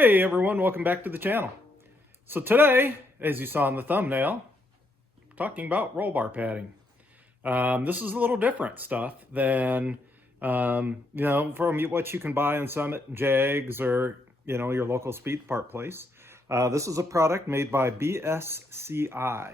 Hey everyone, welcome back to the channel. So today, as you saw in the thumbnail, talking about roll bar padding. This is a little different stuff than from what you can buy on Summit and Jags or your local speed part place. This is a product made by BSCI.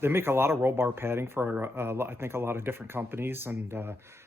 They make a lot of roll bar padding for I think a lot of different companies and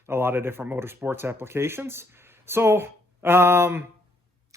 a lot of different motorsports applications. So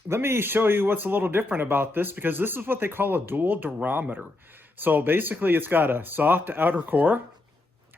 let me show you what's a little different about this, because this is what they call a dual durometer. So basically it's got a soft outer core,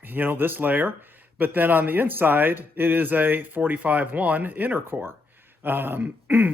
this layer, but then on the inside it is a 45-1 inner core.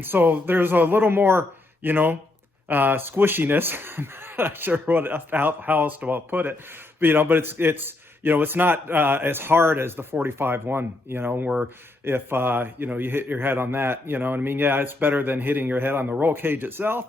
So there's a little more, squishiness. I'm not sure how else to put it, but it's not as hard as the 45-1, where if, you hit your head on that, yeah, it's better than hitting your head on the roll cage itself,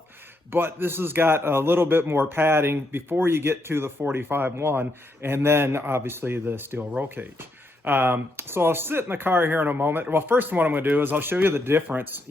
but this has got a little bit more padding before you get to the 45-1, and then obviously the steel roll cage. So I'll sit in the car here in a moment. Well, first what I'm going to do is I'll show you the difference,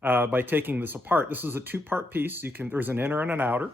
by taking this apart. This is a two-part piece. There's an inner and an outer.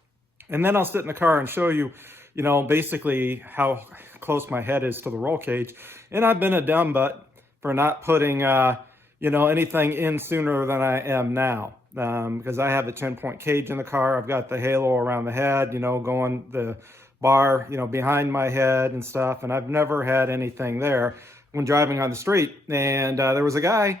And then I'll sit in the car and show you, basically how close my head is to the roll cage. And I've been a dumb butt for not putting, anything in sooner than I am now. Because I have a 10-point cage in the car. I've got the halo around the head, going the bar, behind my head and stuff. And I've never had anything there when driving on the street. And there was a guy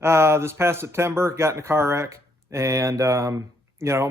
this past September, got in a car wreck. And,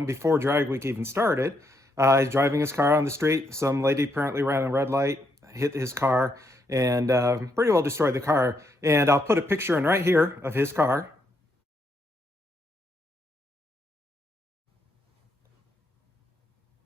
before drag week even started, he's driving his car on the street. Some lady apparently ran a red light, hit his car, and pretty well destroyed the car. And I'll put a picture in right here of his car.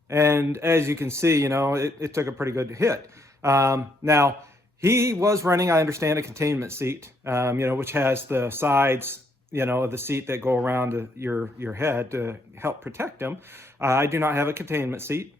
And as you can see, it took a pretty good hit. Now, he was running, I understand, a containment seat, which has the sides, of the seat that go around your head to help protect him. I do not have a containment seat.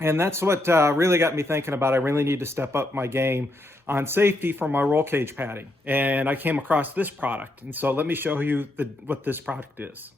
And that's what really got me thinking about I really need to step up my game on safety for my roll cage padding. And I came across this product. And so let me show you what this product is.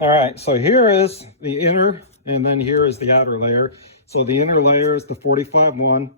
All right, so here is the inner, and then here is the outer layer. So the inner layer is the 45-1.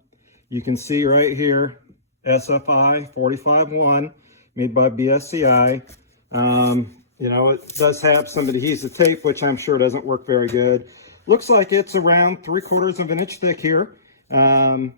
You can see right here, SFI 45-1, made by BSCI. It does have some adhesive tape, which I'm sure doesn't work very good. Looks like it's around 3/4 of an inch thick here. It'll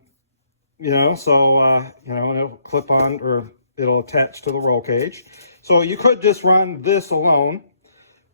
clip on, or it'll attach to the roll cage. So you could just run this alone,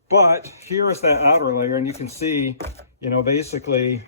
but here is that outer layer, and you can see, basically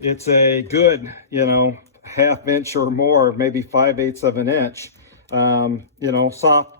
it's a good, 1/2 inch or more, maybe 5/8 of an inch, soft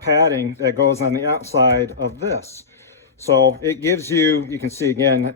padding that goes on the outside of this. So it gives you can see again,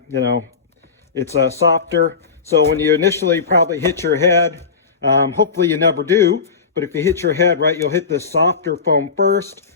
it's softer. So when you initially probably hit your head, hopefully you never do, but if you hit your head, right, you'll hit the softer foam first,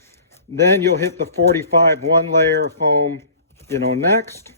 then you'll hit the 45-1 layer of foam, next,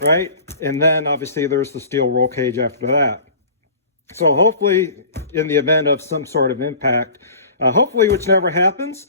right? And then obviously there's the steel roll cage after that. So hopefully in the event of some sort of impact, hopefully which never happens,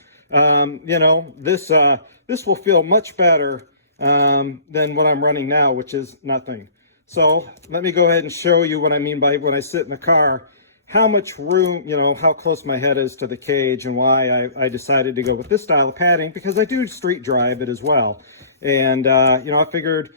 this will feel much better than what I'm running now, which is nothing. So let me go ahead and show you what I mean by when I sit in the car, how much room, how close my head is to the cage, and why I decided to go with this style of padding, because I do street drive it as well. And, I figured,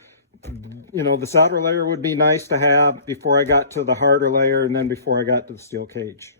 this outer layer would be nice to have before I got to the harder layer, and then before I got to the steel cage.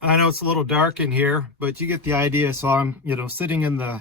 I know it's a little dark in here, but you get the idea. So I'm, sitting in the,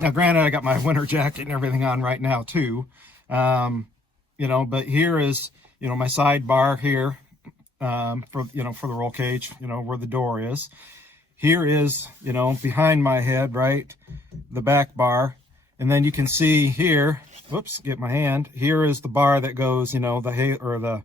now granted, I got my winter jacket and everything on right now too. But here is, my sidebar here, for the roll cage, where the door is. Here is, behind my head, right, the back bar. And then you can see here, whoops, get my hand. Here is the bar that goes, the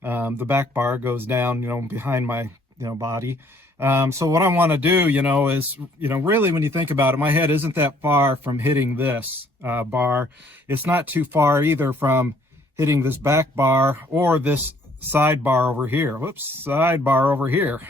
back bar goes down, behind my, body. So what I want to do, is, really when you think about it, my head isn't that far from hitting this bar. It's not too far either from hitting this back bar or this side bar over here. Whoops, side bar over here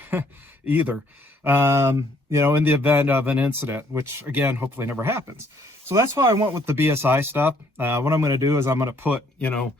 either. you know, in the event of an incident, which again, hopefully never happens. So that's why I went with the BSI stuff. What I'm going to do is I'm going to put, you know,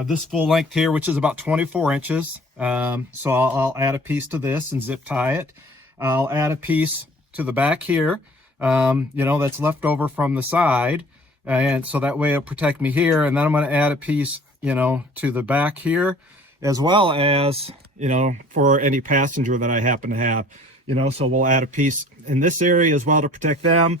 this full length here, which is about 24 inches. So I'll add a piece to this and zip tie it. I'll add a piece to the back here, you know, that's left over from the side. And so that way it'll protect me here. And then I'm going to add a piece, you know, to the back here, as well as, you know, for any passenger that I happen to have, you know, so we'll add a piece in this area as well to protect them.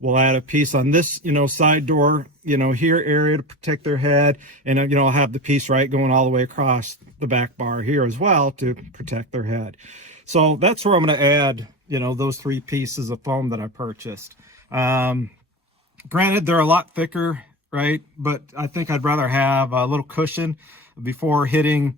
We'll add a piece on this, you know, side door, you know, here area to protect their head. And, you know, I'll have the piece right going all the way across the back bar here as well to protect their head. So that's where I'm going to add, you know, those 3 pieces of foam that I purchased. Granted, they're a lot thicker, right? But I think I'd rather have a little cushion before hitting,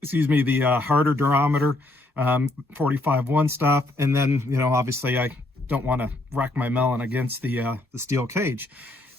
excuse me, the harder durometer, 45-1 stuff. And then, you know, obviously I don't want to wreck my melon against the steel cage.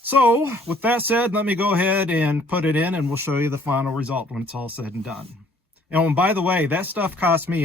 So with that said, let me go ahead and put it in and we'll show you the final result when it's all said and done. And by the way, that stuff cost me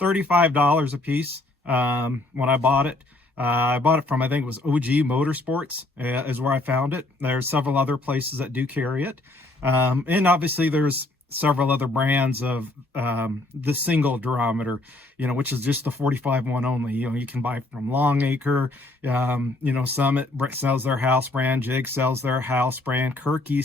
$35 a piece when I bought it. I bought it from, I think it was OG Motorsports is where I found it. There's several other places that do carry it. And obviously there's several other brands of the single durometer, you know, which is just the 45-1 only. You know, you can buy from Longacre, you know, Summit sells their house brand, Jig sells their house brand, Kirky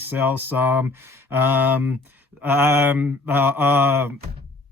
sells some,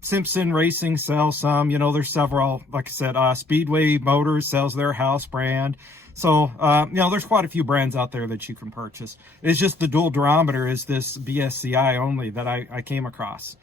Simpson Racing sells some, you know, there's several, like I said, Speedway Motors sells their house brand. So, you know, there's quite a few brands out there that you can purchase. It's just the dual durometer is this BSCI only that I came across.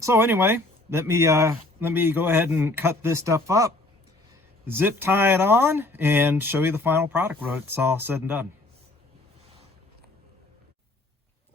So anyway, let me go ahead and cut this stuff up, zip tie it on, and show you the final product when it's all said and done.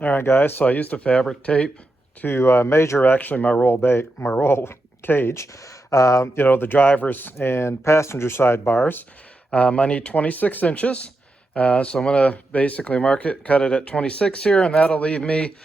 All right, guys, so I used a fabric tape to measure actually my roll cage, you know, the driver's and passenger side bars. I need 26 inches. So I'm going to basically cut it at 26 here, and that'll leave me,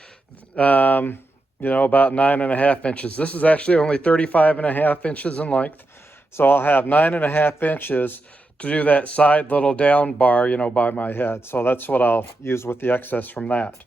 you know, about 9.5 inches. This is actually only 35.5 inches in length. So I'll have 9.5 inches to do that side little down bar, you know, by my head. So that's what I'll use with the excess from that.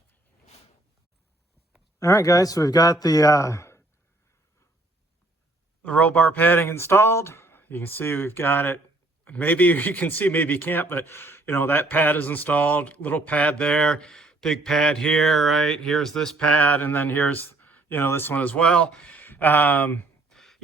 All right, guys, so we've got the roll bar padding installed. You can see we've got it. Maybe you can see, maybe you can't, but you know, that pad is installed, little pad there, big pad here, right? Here's this pad, and then here's, you know, this one as well. You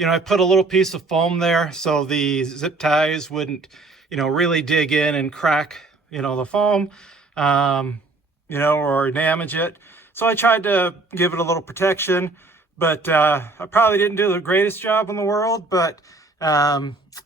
know, I put a little piece of foam there so the zip ties wouldn't, you know, really dig in and crack, you know, the foam, you know, or damage it. So I tried to give it a little protection, but I probably didn't do the greatest job in the world, but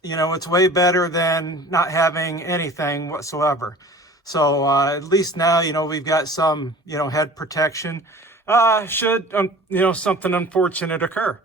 you know, it's way better than not having anything whatsoever. So at least now, you know, we've got some, you know, head protection should, you know, something unfortunate occur.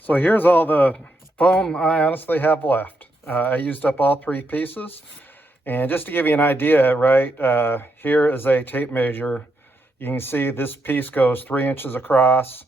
So here's all the foam I honestly have left. I used up all 3 pieces. And just to give you an idea, right, here is a tape measure. You can see this piece goes 3 inches across.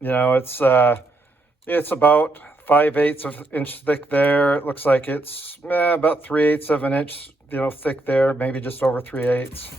You know, it's about 5/8 of an inch thick there. It looks like it's about 3/8 of an inch, you know, thick there, maybe just over 3/8.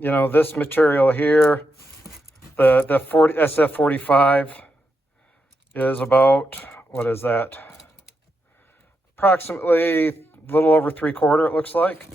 You know, this material here, the SF45 is about, what is that? Approximately a little over 3/4, it looks like.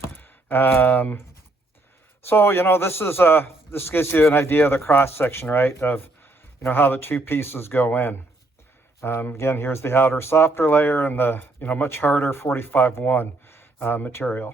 So, you know, this gives you an idea of the cross section, right, of, you know, how the 2 pieces go in. Again, here's the outer softer layer and the, you know, much harder 45-1 material.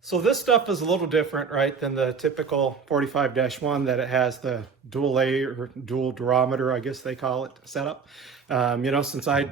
So this stuff is a little different, right, than the typical 45-1 that it has the dual layer, dual durometer, I guess they call it, setup. You know, since I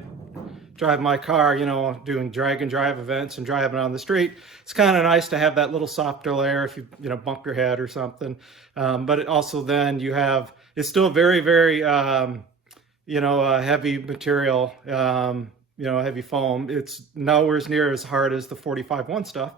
drive my car, you know, doing drag and drive events and driving on the street, it's kind of nice to have that little softer layer if you know, bump your head or something. But it also then you have, it's still very, very, you know, heavy material, you know, heavy foam. It's nowhere near as hard as the 45-1 stuff,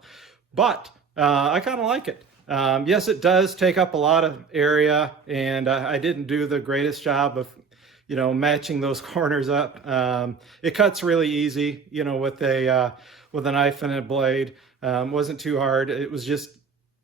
but I kind of like it. Yes, it does take up a lot of area, and I didn't do the greatest job of, matching those corners up. It cuts really easy, with a knife and a blade. Wasn't too hard. It was just,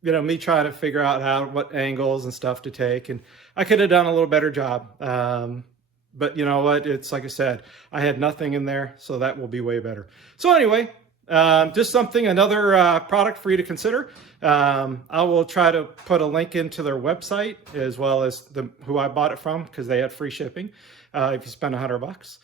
me trying to figure out what angles and stuff to take, and I could have done a little better job. But you know what? It's like I said, I had nothing in there, so that will be way better. So anyway, just another product for you to consider. I will try to put a link into their website as well as who I bought it from, because they had free shipping if you spend $100.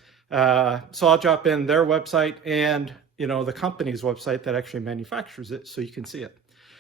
So I'll drop in their website and the company's website that actually manufactures it, so you can see it.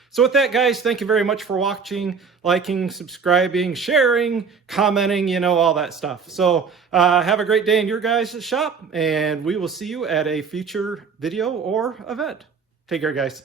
So with that, guys, thank you very much for watching, liking, subscribing, sharing, commenting, all that stuff. So have a great day in your guys' shop, and we will see you at a future video or event. Take care, guys.